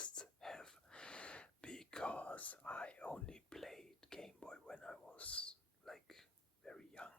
electronics have, because I only played Game Boy when I was like very young.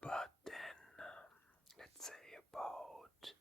But then, let's say about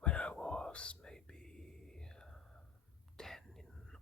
when I was maybe 10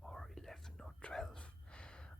or 11 or 12,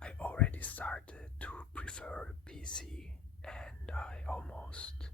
I already started to prefer a PC, and I almost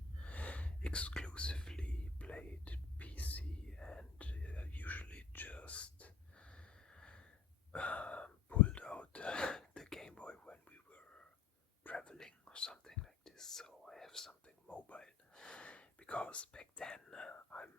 exclusively played PC, and usually just pulled out the Game Boy when we were traveling or something like this, so I have something mobile. Because back then I'm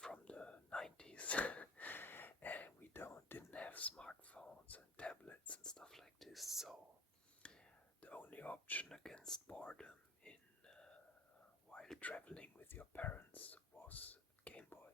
from the 90s and we didn't have smartphones and tablets and stuff like this, so the only option against boredom in while traveling with your parents was Game Boy.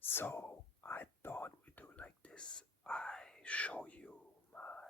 So I thought we do like this. I show you my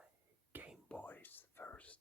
Game Boys first,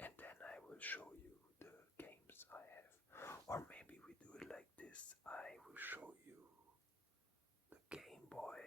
and then I will show you the games I have. Or maybe we do it like this. I will show you the Game Boy,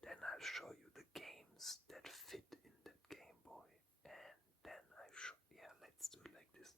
then I'll show you the games that fit in that Game Boy, and then let's do it like this.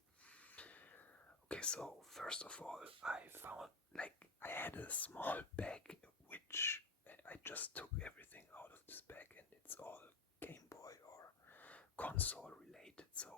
Okay, so first of all, I found, I had a small bag which I just took everything out of this bag, and it's all Game Boy or console related. So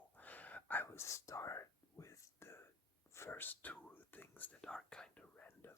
I will start with the first two things that are kind of random.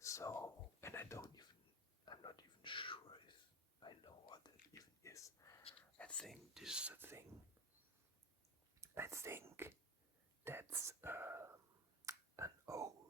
So, and I'm not even sure if I know what that even is. I think this is a thing. I think that's an old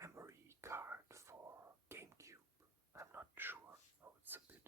memory card for GameCube. I'm not sure. Oh, it's a bit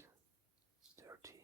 dirty.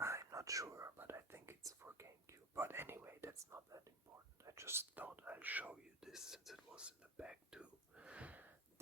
I'm not sure, but I think it's for GameCube. But anyway, that's not that important. I just thought I'll show you this since it was in the bag too.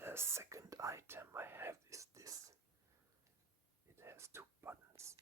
The second item I have is this. It has two buttons.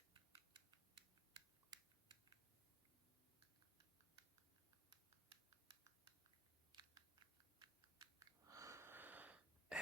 And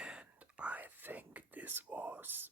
I think this was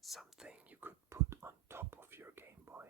something you could put on top of your Game Boy.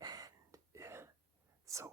And so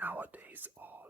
nowadays all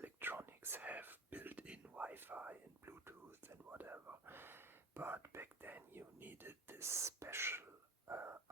electronics have built-in Wi-Fi and Bluetooth and whatever. But back then you needed this special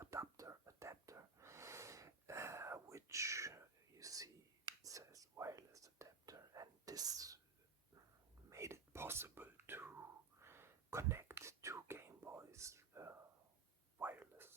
adapter, which you see it says wireless adapter, and this made it possible to connect two Game Boys wireless.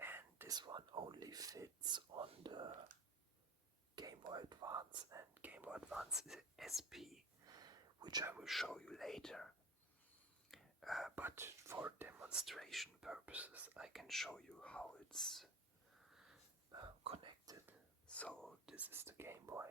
And this one only fits on the Game Boy Advance, and Game Boy Advance is SP, which I will show you later. But for demonstration purposes, I can show you how it's connected. So this is the Game Boy,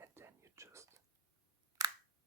and then you just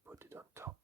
put it on top,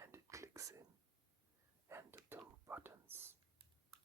and it clicks in, and the two buttons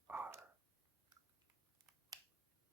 are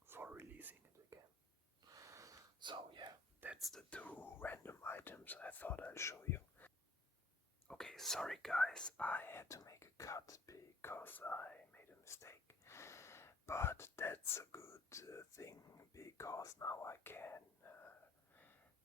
for releasing it again. So yeah, that's the two random items I thought I'll show you. Okay, sorry guys, I had to make a cut because I made a mistake. But that's a good thing, because now I can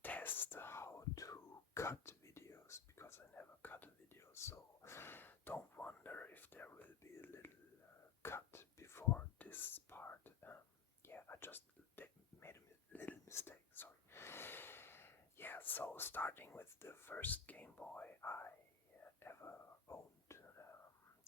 test how to cut videos, because I never cut a video, so don't wonder if there will be a little cut before this part. I just made a little mistake, sorry. Yeah, so starting with the first Game Boy I ever owned.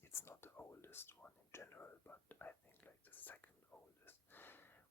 It's not the oldest one in general, but I think like the second oldest,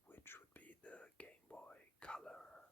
which would be the Game Boy Color.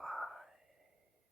I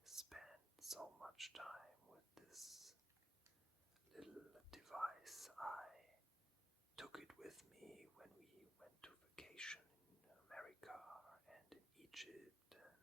spent so much time with this little device. I took it with me when we went to vacation in America and in Egypt and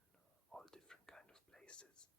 all different kind of places.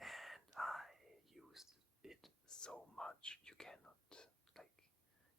And I used it so much, you cannot,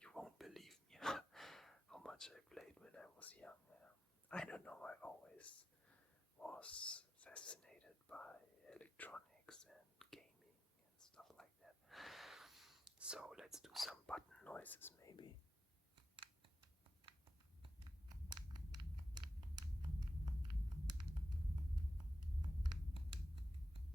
you won't believe me how much I played when I was young. I don't know, I always was fascinated by electronics and gaming and stuff like that. So let's do some button noises maybe.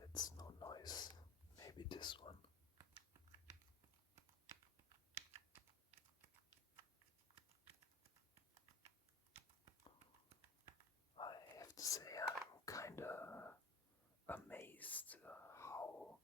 That's no noise. Maybe this one. I have to say I'm kinda amazed how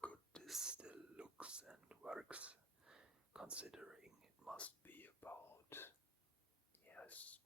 good this still looks and works, considering it must be about, yes,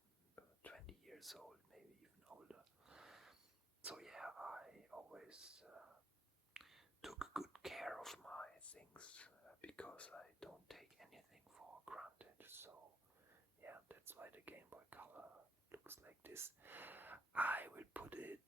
20 years old, maybe even older. So yeah, I always took good care of my things because I don't take anything for granted. So yeah, that's why the Game Boy Color looks like this. I will put it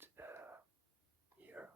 here,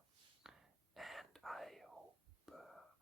and I hope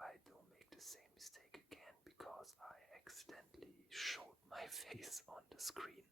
I don't make the same mistake again, because I accidentally showed my face on the screen,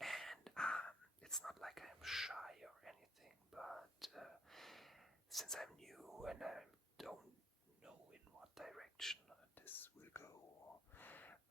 and it's not like I'm shy or anything, but since I'm new and I don't know in what direction this will go,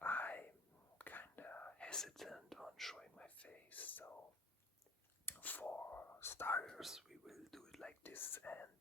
I'm kinda hesitant on showing my face. So for starters, we will do it like this, and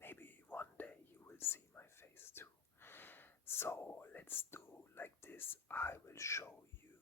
maybe one day you will see my face too. So let's do like this. I will show you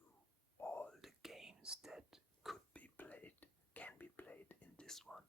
all the games that can be played in this one.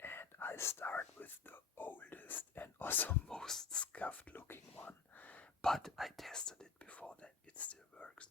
And I start with the oldest and also most scuffed looking one. But I tested it before that, it still works.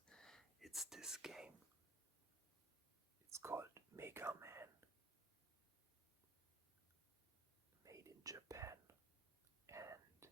It's this game. It's called Mega Man. Made in Japan. And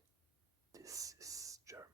this is German.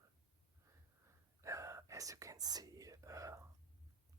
As you can see,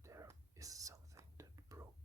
there is something that broke,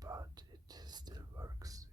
but it still works.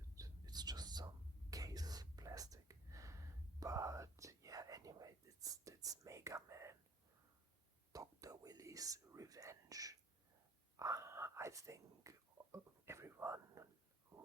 It's just some case plastic. But yeah, anyway, it's Mega Man. Dr. Willy's Revenge. I think everyone who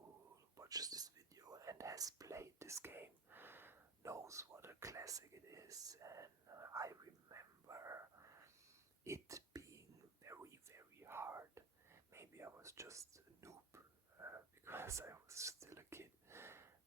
watches this video and has played this game knows what a classic it is, and I remember it being very, very hard. Maybe I was just a noob because I was still a kid,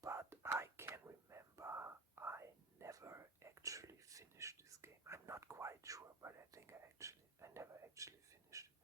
but I can remember I never actually finished this game. I'm not quite sure, but I think I never actually finished it.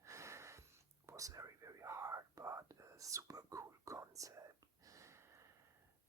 It was very, very hard, but a super cool concept.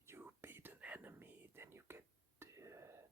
You beat an enemy, then you get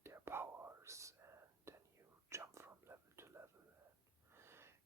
their powers, and then you jump from level to level, and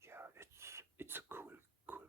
yeah, it's a cool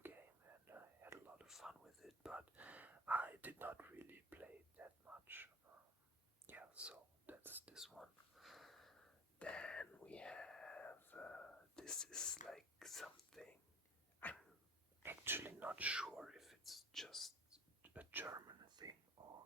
game, and I had a lot of fun with it, but I did not really play it that much. Yeah, so that's this one. Then we have this is like something, I'm actually not sure if it's just a German thing or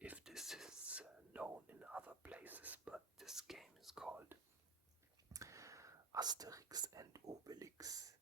if this is known in other places, but this game is called Asterix and Obelix,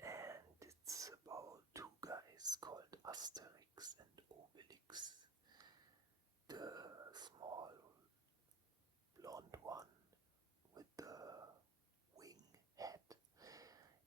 and it's about two guys called Asterix and Obelix. The small blonde one with the wing head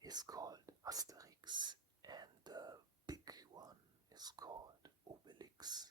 is called Asterix, and the big one is called Obelix.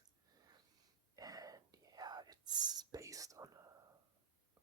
And yeah, it's based on a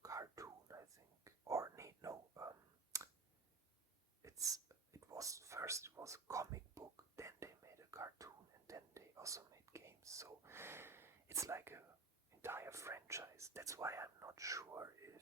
cartoon, I think, or no, it was a comic book, then they made a cartoon, and then they also made games. So it's like a entire franchise. That's why I'm not sure if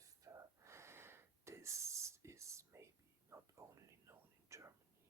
this is maybe not only known in Germany.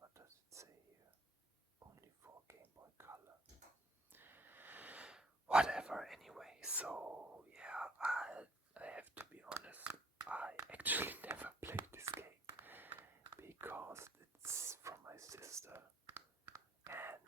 What does it say here? Only for Game Boy Color. Whatever, anyway, so yeah, I have to be honest, I actually never played this game because it's from my sister, and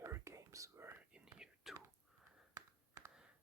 her games were in here too.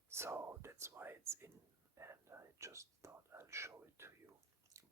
So that's why it's in, and I just thought I'll show it to you.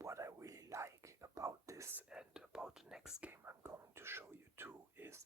what I really like about this and about the next game I'm going to show you too is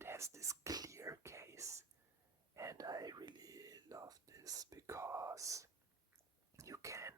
it has this clear case, and I really love this because you can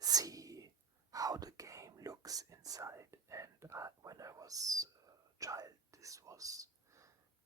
see how the game looks inside. And when I was a child, this was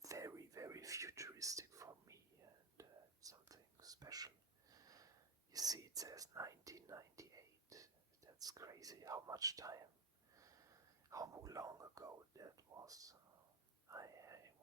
very, very futuristic for me, and something special. You see, it says 1998. That's crazy. How much time? How long ago that was? I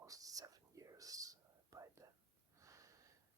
was 7 years by then.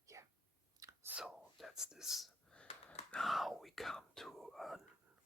Yeah. So that's this. Now we come to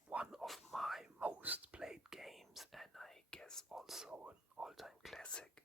one of my most played games, and I guess also an all-time classic.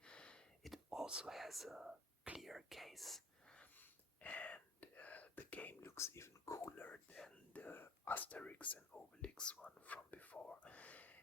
It also has a clear case, and the game looks even cooler than the Asterix and Obelix one from before,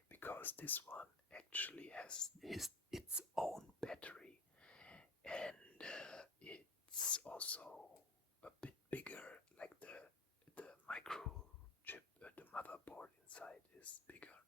because this one actually has its own battery, and it's also a bit bigger, like the microchip, the motherboard inside is bigger.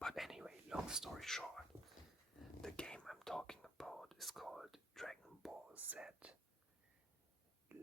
But anyway, long story short, the game I'm talking about is called Dragon Ball Z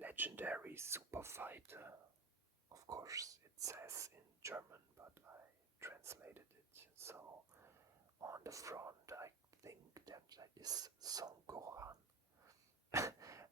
Legendary Super Fighter. Of course, it says in German, but I translated it. So on the front, I think that is Son Gohan.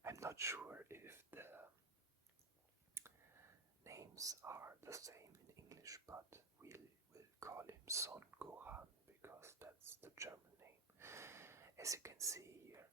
I'm not sure if the names are the same in English, but we'll call him Son Gohan because that's the German name. As you can see here,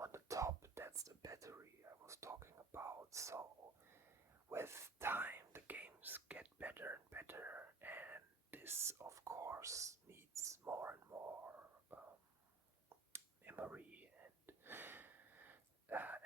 on the top, that's the battery I was talking about. So with time, the games get better and better, and this, of course, needs more and more memory and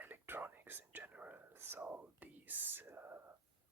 electronics in general. So these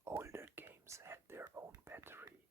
older games had their own battery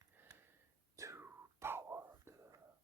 to power the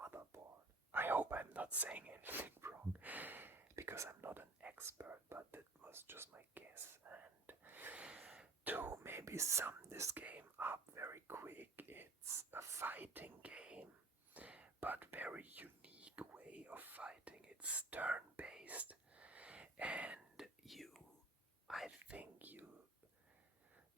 motherboard. I hope I'm not saying anything wrong, because I'm not an expert, but that was just my guess. And to maybe sum this game up very quick, it's a fighting game, but very unique way of fighting. It's turn-based, and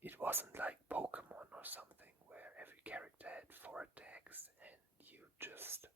it wasn't like Pokemon or something where every character had 4 attacks and you just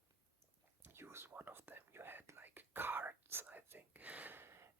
use one of them. You had like cards, I think,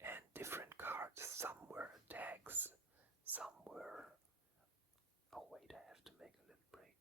and different cards. Some were attacks, some were... Oh wait, I have to make a little break.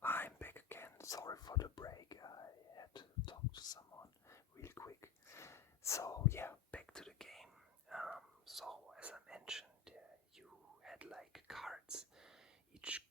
I'm back again. Sorry for the break. I had to talk to someone real quick. So yeah, back to the game. So as I mentioned, you had like cards.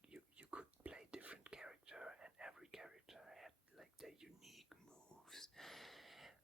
You could play different character, and every character had like their unique moves.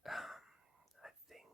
I think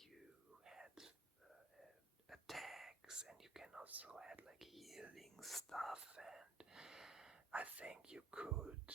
you had attacks, and you can also had like healing stuff, and I think you could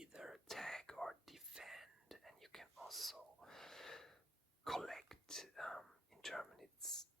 either attack or defend, and you can also collect. In German,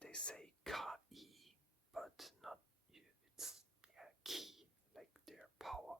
they say KI, but not it's key, like their power.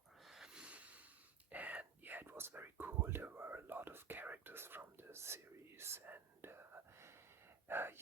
And yeah, it was very cool. There were a lot of characters from the series, and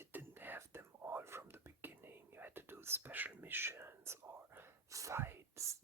you didn't have them all from the beginning. You had to do special missions or fights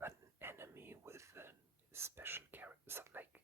an enemy with a special character. So like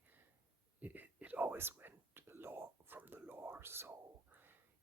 it always went from the lore. So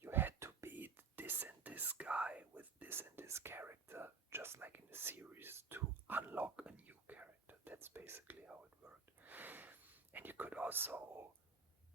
you had to beat this and this guy with this and this character, just like in the series, to unlock a new character. That's basically how it worked. And you could also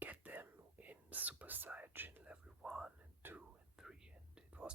get them in Super Saiyajin level 1 and 2 and 3, and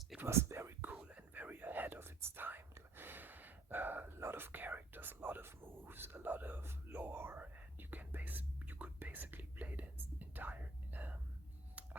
it was very cool and very ahead of its time. A lot of characters, a lot of moves, a lot of lore, and you could basically play the entire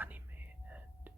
anime. And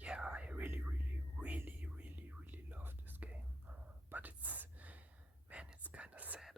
yeah, I really, really, really, really, really love this game. But it's kind of sad.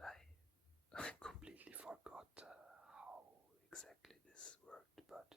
I completely forgot how exactly this worked. But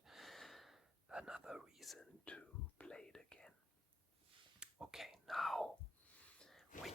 another reason to play it again. Okay, now we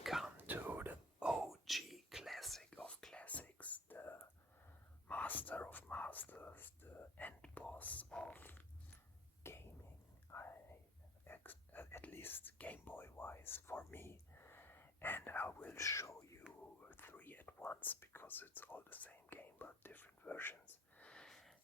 because it's all the same game but different versions.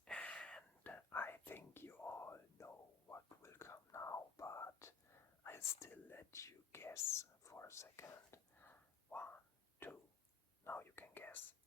And I think you all know what will come now, but I'll still let you guess for a second. 1, 2, now you can guess.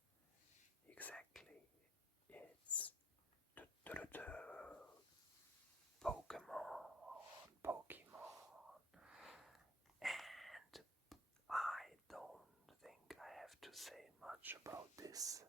Exactly, it's Pokemon. And I don't think I have to say much about this.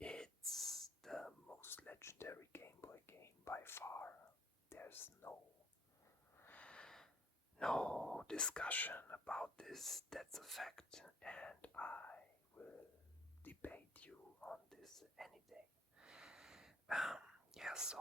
It's the most legendary Game Boy game by far. There's no discussion about this. That's a fact, and I will debate you on this any day. Yeah, so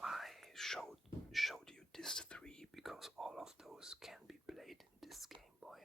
I showed you this 3 because all of those can be played in this Game Boy.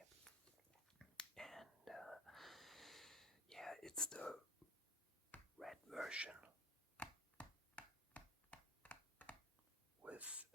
And yeah, it's the red version with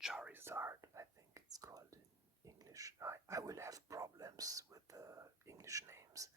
Charizard, I think it's called in English. I will have problems with the English names,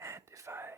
and if I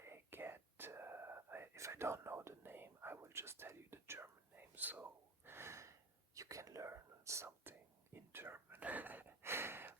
don't know the name, I will just tell you the German name, so you can learn something in German.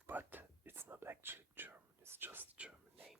But it's not actually German, it's just a German name.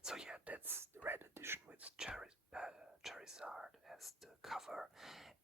So yeah, that's the red edition with Charizard as the cover,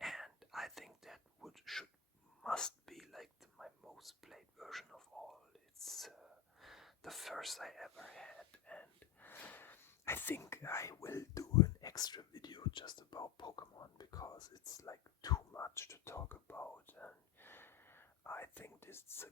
and I think that must be like my most played version of all. It's the first I ever had, and I think I will do an extra video just about Pokemon because it's like too much to talk about, and I think it's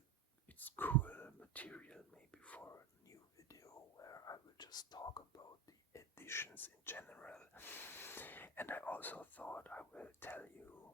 cool material maybe for a new video where I will just talk about the editions in general. And I also thought I will tell you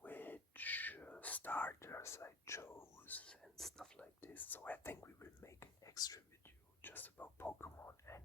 which starters I chose and stuff like this. So I think we will make an extra video just about Pokemon, and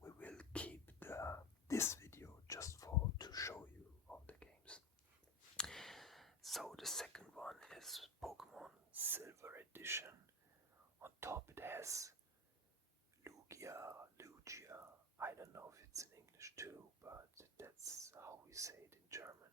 we will keep this video just to show you all the games. So the second one is Pokemon Silver Edition. On top it has Lugia, I don't know if it's in English too, but that's how we say it in German.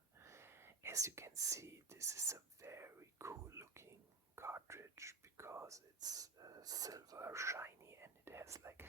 As you can see, this is a very cool looking cartridge because it's silver, shiny, and it has like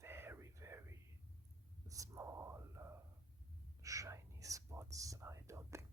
very, very small shiny spots. I don't think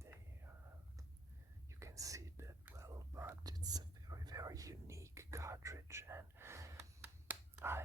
you can see that well, but it's a very, very unique cartridge, and I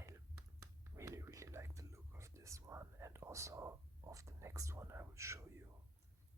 really, really like the look of this one, and also of the next one I will show you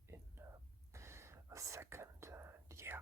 in a second. And yeah,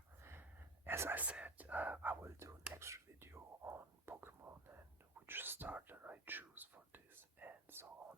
as I said, I will do an extra video on Pokemon and which starter I choose for this and so on.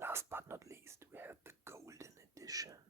Last but not least, we have the Golden Edition.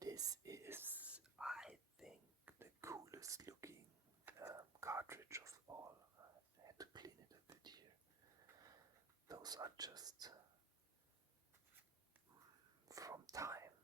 This is, I think, the coolest looking cartridge of all. I had to clean it a bit here. Those are just from time,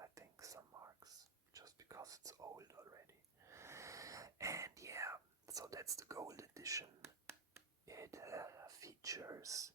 I think, some marks, just because it's old already. And yeah, so that's the Gold Edition. It features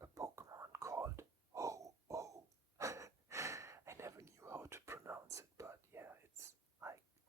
a Pokemon called Ho-Oh. I never knew how to pronounce it, but yeah,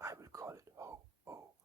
I will call it Ho-Oh.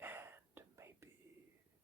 And maybe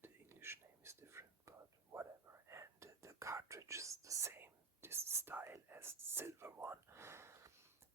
the English name is different, but whatever. And the cartridge is the same, this style as the silver one,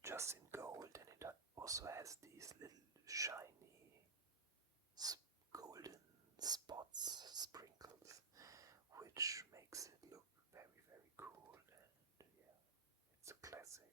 just in gold, and it also has these little shiny golden spots, sprinkles, which makes it look very, very cool. And yeah, it's a classic,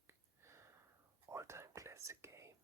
all-time classic game.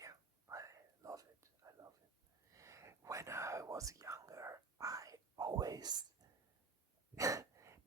Yeah, I love it. When I was younger, I always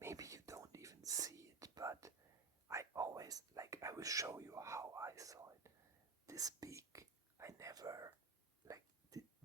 maybe you don't even see it, but I always, like, I will show you how I saw it. This beak, I never, like,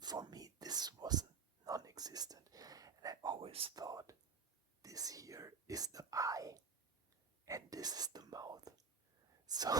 for me, this wasn't non-existent. And I always thought, this here is the eye, and this is the mouth. So,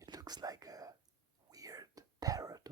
it looks like a weird parrot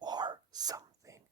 or something.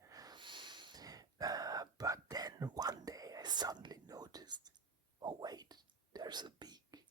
suddenly noticed, oh wait, there's a beak.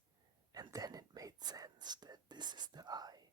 And then it made sense that this is the eye,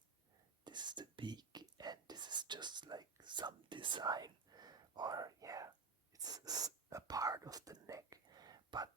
this is the beak, and this is just like some design, or yeah, it's a part of the neck. But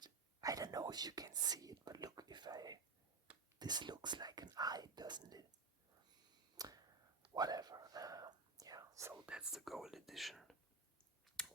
I don't know if you can see it, but look, this looks like an eye, doesn't it? Whatever. Yeah, so that's the gold edition.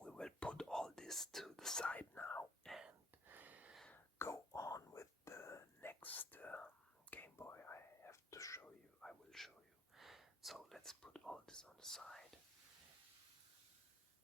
We will put all this to the side now and go on with the next Game Boy. I have to show you. I will show you. So let's put all this on the side.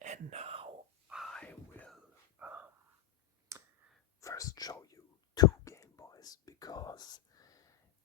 And now I will first show you two Game Boys, because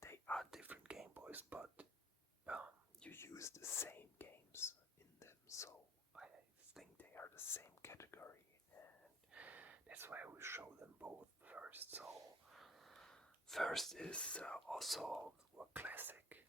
they are different Game Boys, but you use the same games in them, so I think they are the same category, and that's why I will show them both first. So first is also a classic.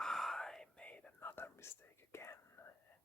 I made another mistake again, and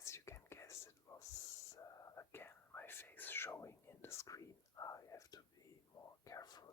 as you can guess, it was again my face showing in the screen. I have to be more careful,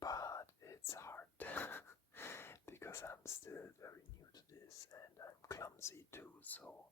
but it's hard because I'm still very new to this and I'm clumsy too, so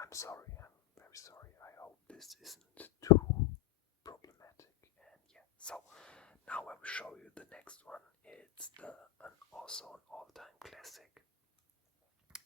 I'm sorry, I'm very sorry. I hope this isn't too problematic. And yeah, so now I will show you the next one. It's also an all-time classic.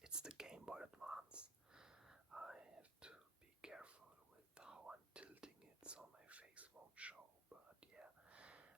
It's the Game Boy Advance. I have to be careful with how I'm tilting it so my face won't show, but yeah,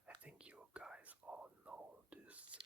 I think you guys all know this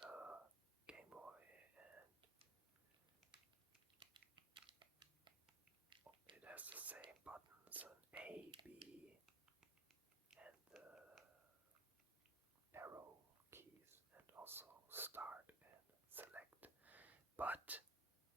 Game Boy, and it has the same buttons, an A, B, and the arrow keys, and also start and select. But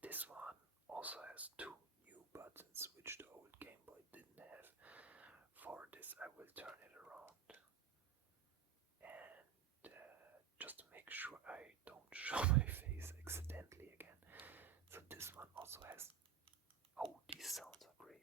this one also has two new buttons, which the old Game Boy didn't have. For this I will turn it around, and just to make sure I don't show my face accidentally again. So this one also has, oh, these sounds are great.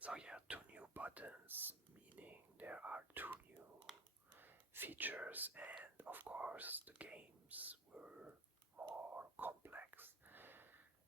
So yeah, two new buttons, meaning there are two new features, and of course the games were more complex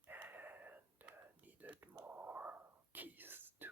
and needed more keys to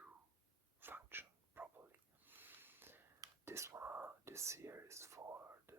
function properly. This here is for the,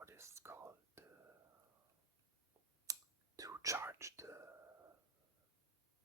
what is it called, to charge the,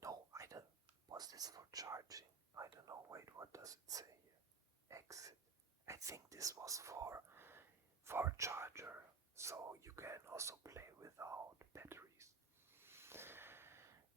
no, I don't, was this for charging? I don't know, wait, what does it say here? Exit. I think this was for a charger, so you can also play without batteries.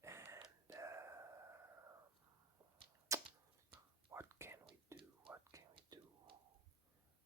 And what can we do? What can we do?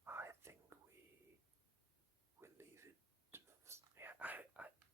I think we leave it. Yeah,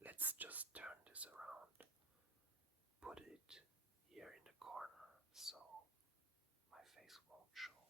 let's just turn this around. Put it here in the corner so my face won't show.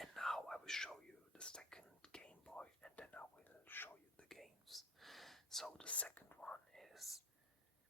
And now I will show you the second Game Boy, and then I will show you the games. So the second one is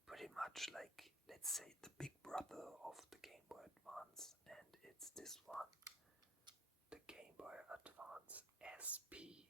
pretty much like, let's say, the big brother of the Game Boy Advance, and it's this one, the Game Boy Advance SP.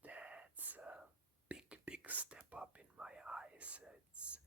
That's a big step up in my eyes. It's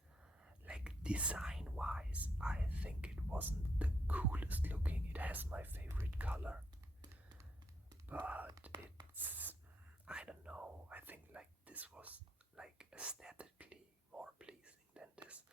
like, design wise, I think it wasn't the coolest looking. It has my favorite color, but it's, I don't know, I think like this was like aesthetically more pleasing than this.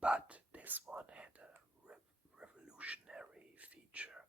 But this one had a revolutionary feature,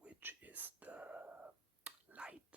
which is the light.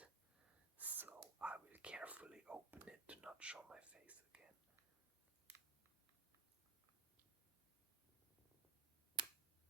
So I will carefully open it to not show my face again.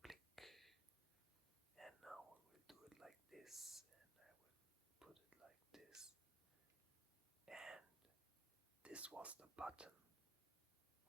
Click. And now we will do it like this, and I will put it like this. And this was the button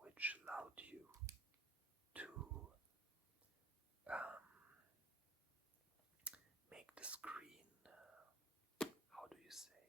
which allowed you to um, make the screen, how do you say,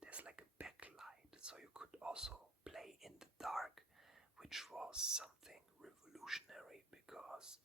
there's like a backlight, so you could also play in the dark, which was something revolutionary, because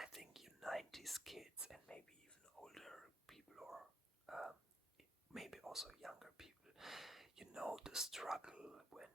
I think you 90s kids and maybe even older people, or maybe also younger people, you know the struggle when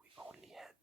we only had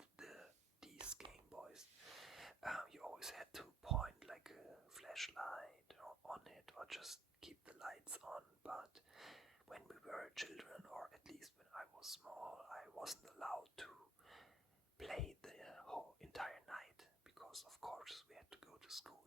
these Game Boys. You always had to point like a flashlight on it, or just keep the lights on. But when we were children, or at least when I was small, I wasn't allowed to play the whole entire night, because of course we had to go to school.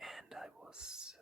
And I was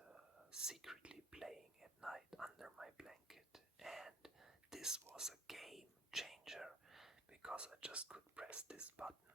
secretly playing at night under my blanket, and this was a game changer, because I just could press this button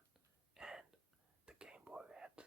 and the Game Boy had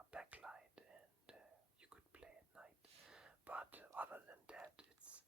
a backlight, and you could play at night. But other than that, it's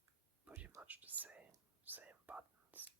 pretty much the same buttons.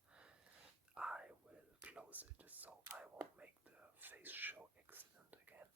I will close it so I won't make the face show accident again.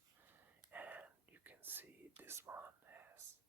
And you can see this one has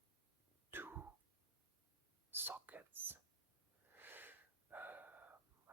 two sockets.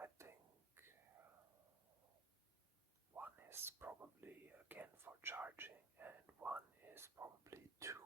I think one is probably again for charging, and one is probably to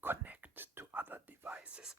connect to other devices.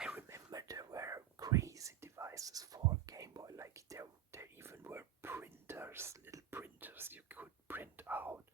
I remember there were crazy devices for Game Boy, like there even were printers, little printers you could print out.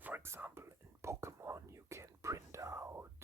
For example, in Pokemon you can print out,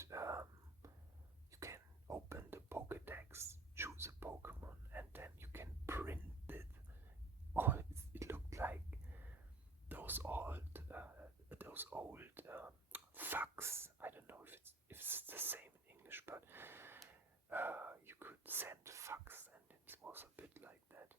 you can open the Pokédex, choose a Pokemon, and then you can print it. Oh, it looked like those old fax. I don't know if it's the same in English, but you could send fax, and it was a bit like that.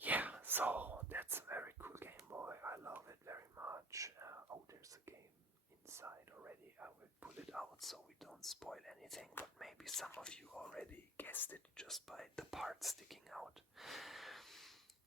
Yeah, so that's a very cool Game Boy. I love it very much. Oh, there's a game inside already. I will pull it out so we don't spoil anything, but maybe some of you already guessed it just by the parts sticking out.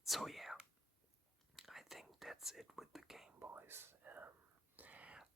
So yeah, I think that's it with the Game Boys.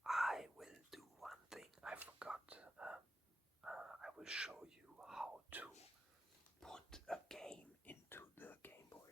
I will do one thing I forgot. I will show you how to put a game into the Game Boy.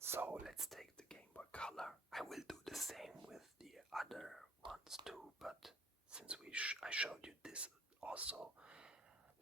So let's take the Game Boy Color. I will do the same with the other ones too, but since I showed you this also,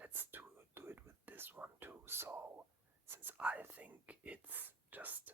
let's do it with this one too. So since I think it's just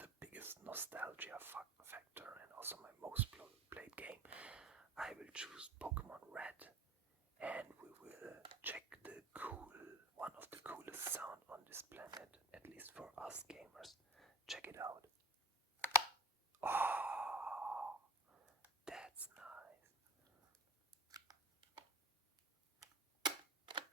the biggest nostalgia factor and also my most played game, I will choose Pokemon Red, and we will check one of the coolest sound on this planet, at least for us gamers. Check it out. Oh, that's nice.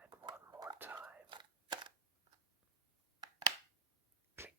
And one more time. Click.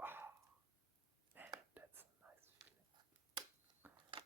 Oh, man, that's a nice feeling.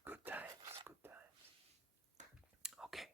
Good times, good times. Okay,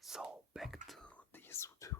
so back to these two.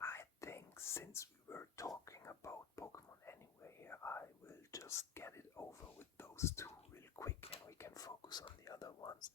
I think since we were talking about Pokemon anyway, I will just get it over with those two real quick, and we can focus on the other ones.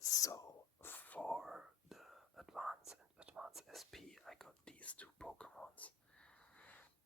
So for the Advance and Advance SP, I got these two Pokemons.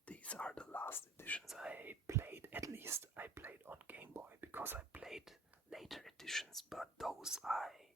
These are the last editions I played. At least I played on Game Boy, because I played later editions, but those I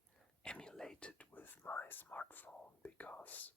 emulated with my smartphone, because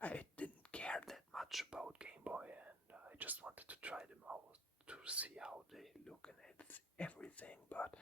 I didn't care that much about Game Boy, and I just wanted to try them out to see how they look and everything, but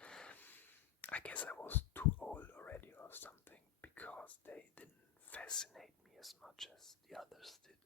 I guess I was too old already or something, because they didn't fascinate me as much as the others did.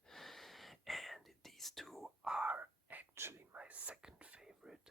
And these two are actually my second favorite.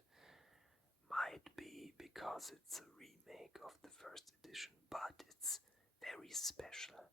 Might be because it's a remake of the first edition, but it's very special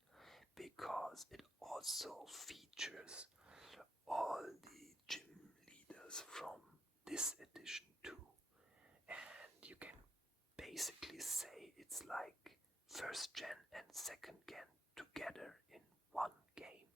because it also features all the gym leaders from this edition too. And you can basically say it's like first gen and second gen together in one game.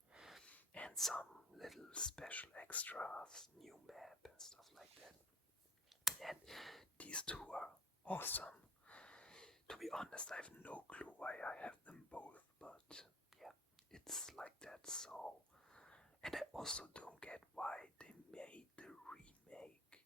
some little special extras, new map and stuff like that. And these two are awesome. To be honest, I have no clue why I have them both, but yeah, it's like that. So, and I also don't get why they made the remake.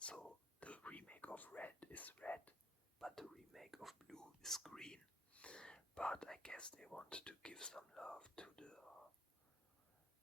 So the remake of Red is red, but the remake of Blue is green. But I guess they wanted to give some love to the,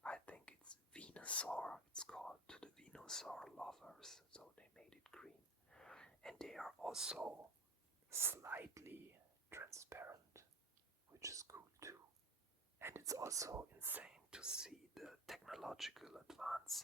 I think it's Venusaur, it's called, to the Venusaur lovers, so they made it green. And they are also slightly transparent, which is cool too. And it's also insane to see the technological advance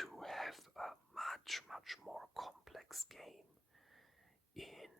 to have a much more complex game in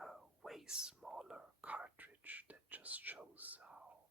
a way smaller cartridge. That just shows how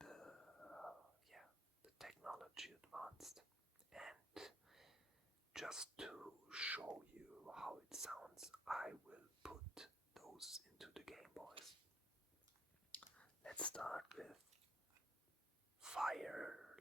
the technology advanced. And just to show you how it sounds, I will put those into the Game Boys. Let's start with Fire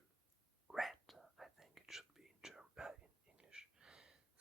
Red. I think it should be in English.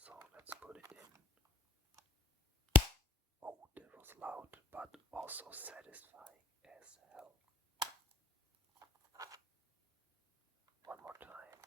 So let's put it in. Oh, that was loud, but also satisfying as hell. One more time.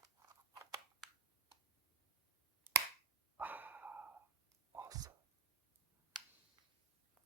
Awesome.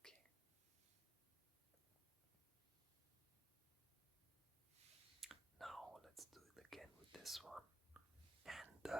Okay. Now let's do it again with this one. And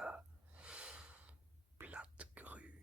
Blattgrün,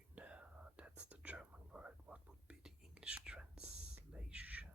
that's the German word. What would be the English translation?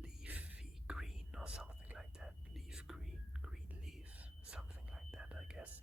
Leafy green or something like that. Leaf green, green leaf, something like that, I guess.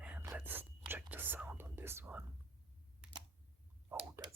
And let's check the sound on this one. Oh, that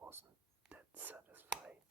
wasn't that satisfying.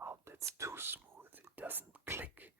Oh, that's too smooth. It doesn't click.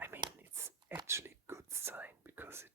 I mean, it's actually a good sign because it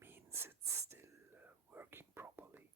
means it's still working properly.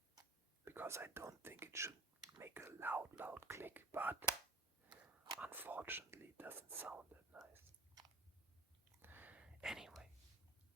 Because I don't think it should make a loud click, but unfortunately it doesn't sound that nice. Anyway,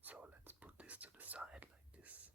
so let's put this to the side like this.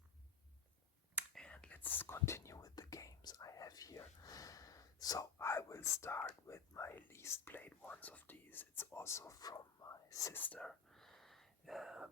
And let's continue with the games I have here. So I will start with my least played ones of these. It's also from my sister,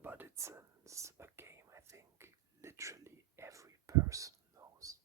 but it's a game I think literally every person knows.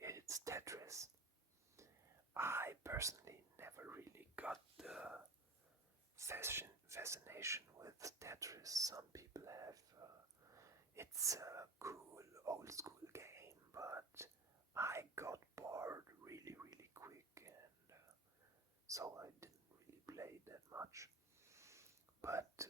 It's Tetris. I personally never really got the fascination with Tetris. Some people have. It's a cool old school game, but I got bored really quick, and so I didn't really play that much. But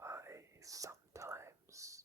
I sometimes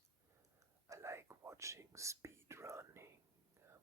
I like watching speedrunning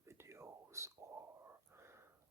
videos or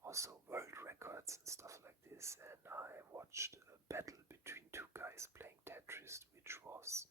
also world records and stuff like this, and I watched a battle between two guys playing Tetris, which was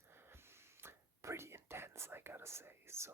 pretty intense, I gotta say. So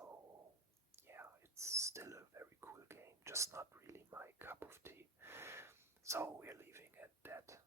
yeah, it's still a very cool game, just not really my cup of tea. So we're leaving at that.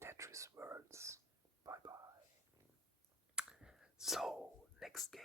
Tetris Worlds. Bye bye. So next game.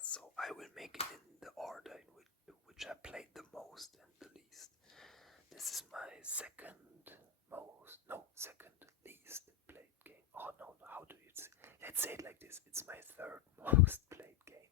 So I will make it in the order in which I played the most and the least. This is my second least played game. Oh no, how do you say? Let's say it like this. It's my third most played game.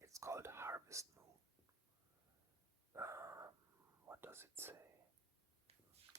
It's called Harvest Moon. What does it say?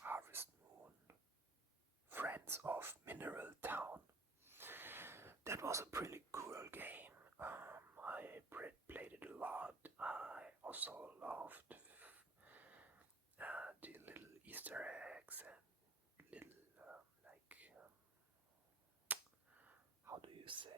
Harvest Moon. Friends of Mineral Town. That was a pretty cool game. I played it a lot. I also loved the little Easter eggs and little how do you say?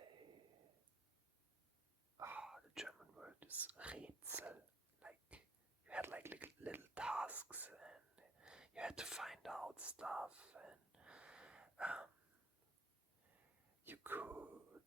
The German word is Rätsel. Like you had like little tasks and you had to find out stuff, and you could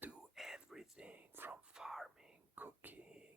do everything from farming, cooking,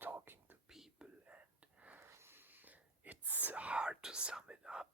talking to people, and it's hard to sum it up,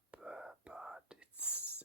but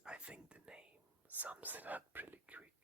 I think the name sums it up pretty quick.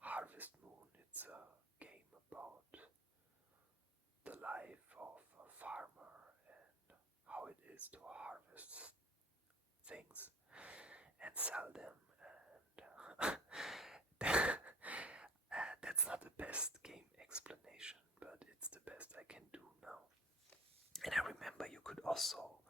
Harvest Moon, it's a game about the life of a farmer and how it is to harvest things and sell them, and that's not the best game explanation, but it's the best I can do now. And I remember you could also,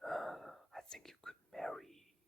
I think you could marry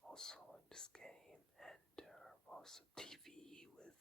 also in this game, and there was a TV with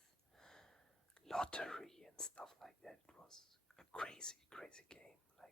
lottery and stuff like that. It was a crazy, crazy game, like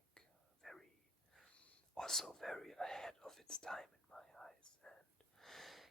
also very ahead of its time in my eyes. And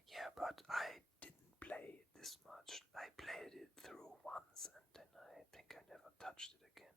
yeah, but I didn't play it this much. I played it through once, and then I think I never touched it again.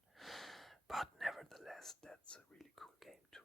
But nevertheless, that's a really cool game too.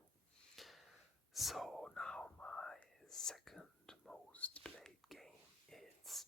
So now my second most played game is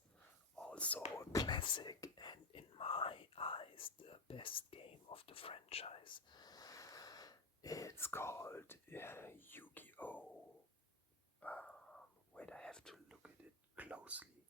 also a classic, and in my eyes the best game of the franchise. It's called Yu-Gi-Oh! Wait, I have to look at it closely.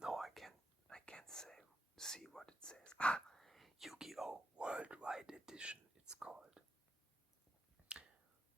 No, I can't see what it says. Yu-Gi-Oh! Worldwide Edition, it's called.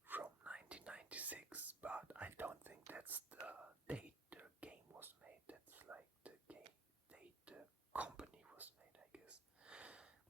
From 1996, but I don't think that's the date the game was made. That's like the date the company was made, I guess.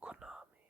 Konami.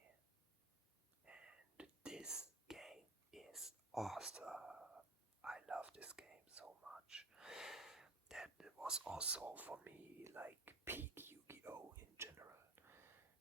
And this game is awesome. I love this game so much. That was also for me like peak Yu-Gi-Oh! In general.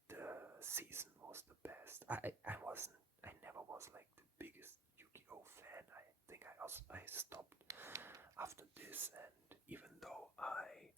The season was the best. I never was like the biggest Yu-Gi-Oh! Fan. I think I stopped after this, and even though I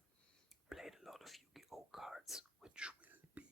played a lot of Yu-Gi-Oh! Cards, which will be,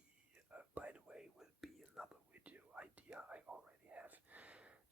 by the way, will be another video idea I already have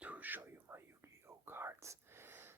to show you my Yu-Gi-Oh! Cards.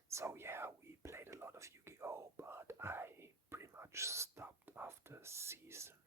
So yeah, we played a lot of Yu-Gi-Oh! But I pretty much stopped after season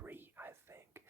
3, I think.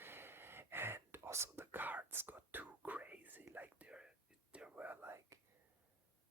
And also the cards got too crazy, like there were like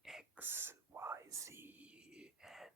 X, Y, Z, and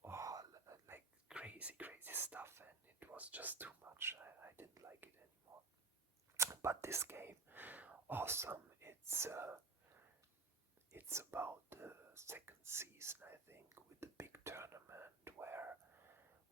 all like crazy stuff, and it was just too much. I didn't like it anymore. But this game, awesome. It's about the second season, I think, with the big tournament where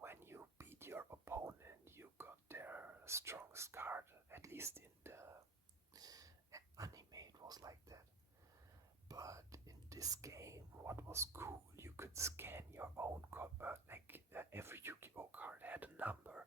when you beat your opponent, you got their strongest card. At least in the anime, it was like that. But in this game, what was cool, you could scan your own every Yu-Gi-Oh! Card had a number,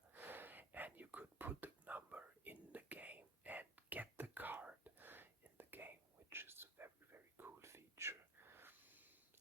and you could put the number in the game and get the card in the game, which is a very, very cool feature.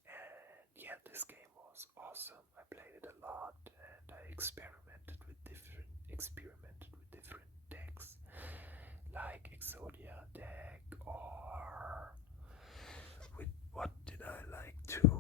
And yeah, this game was awesome. I played it a lot, and I experimented with different decks, like Exodia deck, or with what did I like to?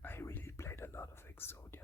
I really played a lot of Exodia,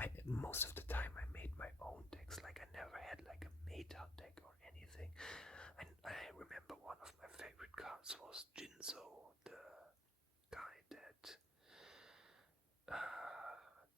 and most of the time I made my own decks. Like I never had like a meta deck or anything. I remember one of my favorite cards was Jinzo, the guy that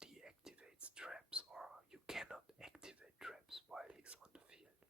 deactivates traps, or you cannot activate traps while he's on the field.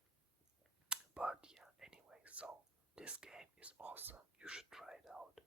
But yeah, anyway, so this game is awesome. You should try it out.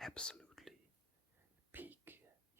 Absolutely peak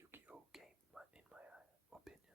Yu-Gi-Oh! Game in my opinion.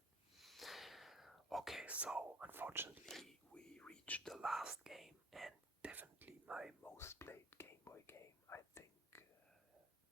Okay, so unfortunately we reached the last game, and definitely my most played Game Boy game. I think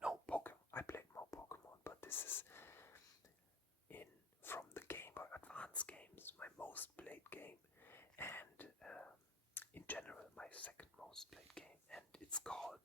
no Pokemon. I played more Pokemon, but this is from the Game Boy Advance games my most played game, and in general my second most played game, and it's called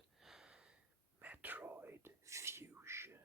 Metroid Fusion.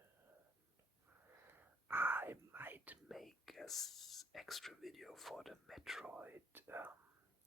I might make an extra video for the Metroid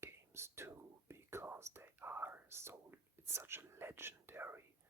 games too, because they are it's such a legendary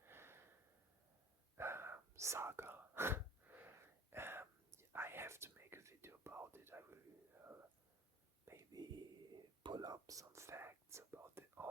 saga. I have to make a video about it. I will maybe pull up some facts about all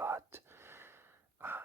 but I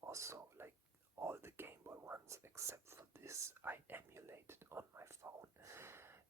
also like all the Game Boy ones except for this. I emulated on my phone,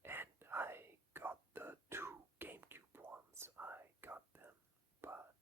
and I got the two GameCube ones. I got them, but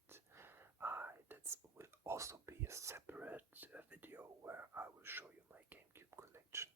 that will also be a separate video where I will show you my GameCube collection.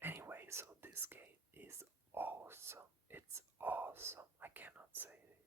Anyway, so this game is awesome. It's awesome. I cannot say it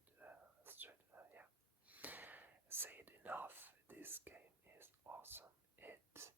say it enough. This game is awesome. It's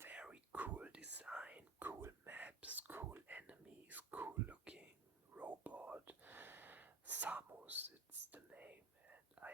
very cool design, cool maps, cool enemies, cool looking robot. Samus, it's the name, and I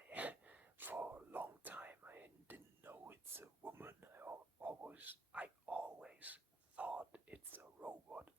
for a long time I didn't know it's a woman. I always thought it's a robot,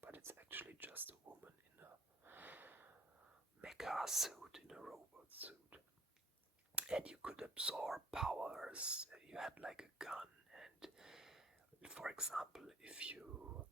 but it's actually just a woman in a mecha suit, in a robot suit. And you could absorb powers. You had like a gun, and for example, if you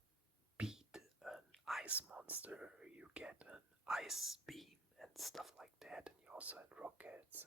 beat an ice monster, you get an ice beam and stuff like that, and you also had rockets.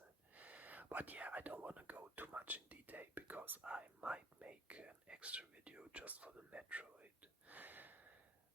But yeah, I don't want to go too much in detail because I might make an extra video just for the Metroid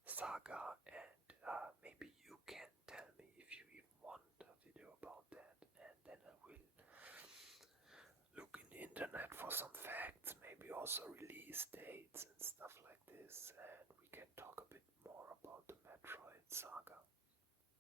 saga, and maybe you can tell me if you even want a video about that, and then I will look in the internet for some facts, maybe also release dates and stuff like this, and we can talk a bit more about the Metroid saga,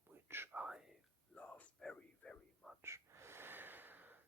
which I love very, very much.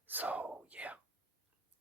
So yeah,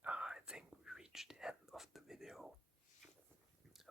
I think we reached the end of the video.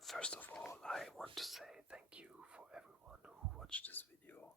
First of all, I want to say thank you for everyone who watched this video.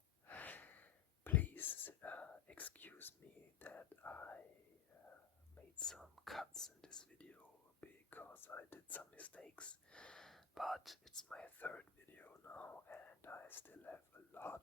Please excuse me that I made some cuts in this video because I did some mistakes, but it's my third video now and I still have a lot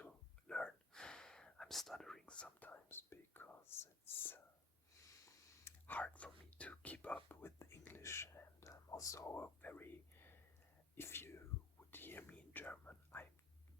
to learn. I'm stuttering sometimes because it's hard for me to keep up with English, and I'm also if you would hear me in German, I'm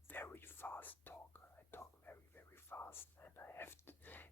very fast talker. I talk very, very fast, and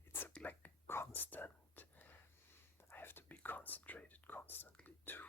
it's like constant. I have to be concentrated constantly to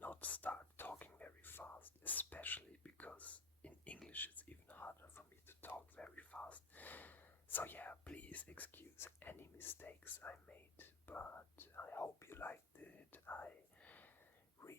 not start talking very fast, especially because in English it's even harder for me to talk very fast. So yeah, please excuse any mistakes I made, but I hope you liked it.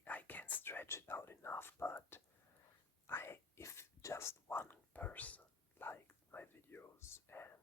I can't stretch it out enough, but if just one person liked my videos and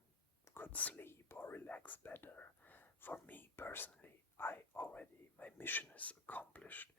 could sleep or relax better, for me personally, my mission is accomplished,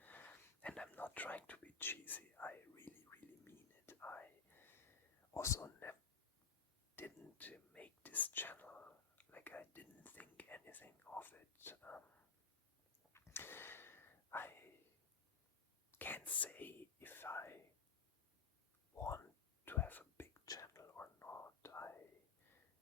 and I'm not trying to be cheesy. I really, really mean it. I also didn't make this channel, like I didn't think anything of it. I can't say if I want to have a big channel or not.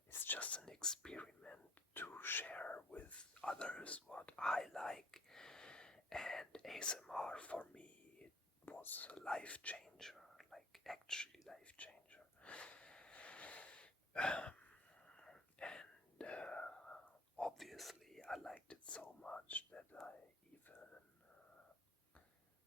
It's just an experiment to share with others what I like, and ASMR for me it was a life changer, like actually life changer. And obviously I liked it so much that I even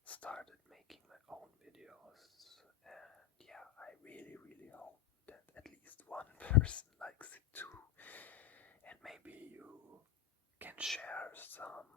started making my own videos, and yeah, I really, really hope that at least one person likes it too, and maybe you can share some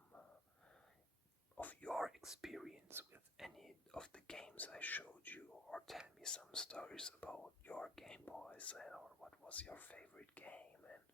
of your experience with any of the games I showed you, or tell me some stories about your Game Boys, or what was your favorite game and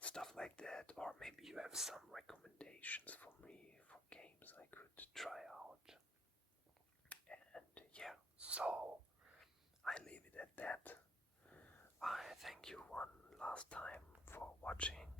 stuff like that, or maybe you have some recommendations for me for games I could try out. And yeah, so I leave it at that. I thank you one last time for watching.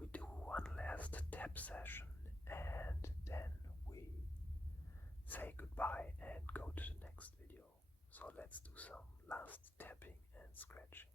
We do one last tap session and then we say goodbye and go to the next video. So let's do some last tapping and scratching.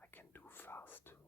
I can do fast too.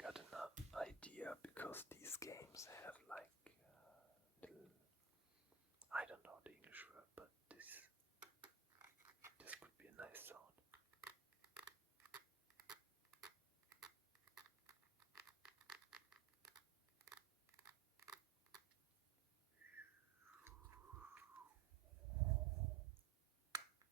got an idea because these games have like little, I don't know the English word, but this could be a nice sound.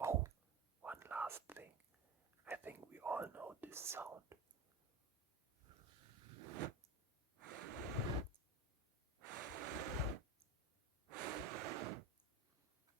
Oh, one last thing. I think we all know this sound.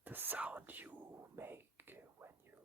The sound you make when you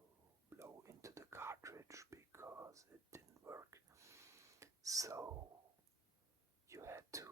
blow into the cartridge because it didn't work. So you had to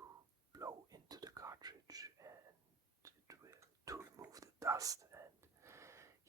blow into the cartridge and to remove the dust, and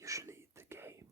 usually the game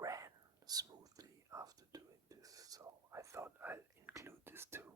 ran smoothly after doing this, so I thought I'll include this too.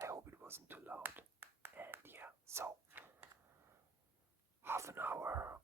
I hope it wasn't too loud. And yeah, so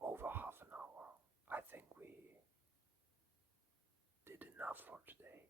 over half an hour. I think we did enough for today.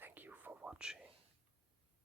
Thank you for watching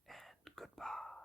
and goodbye.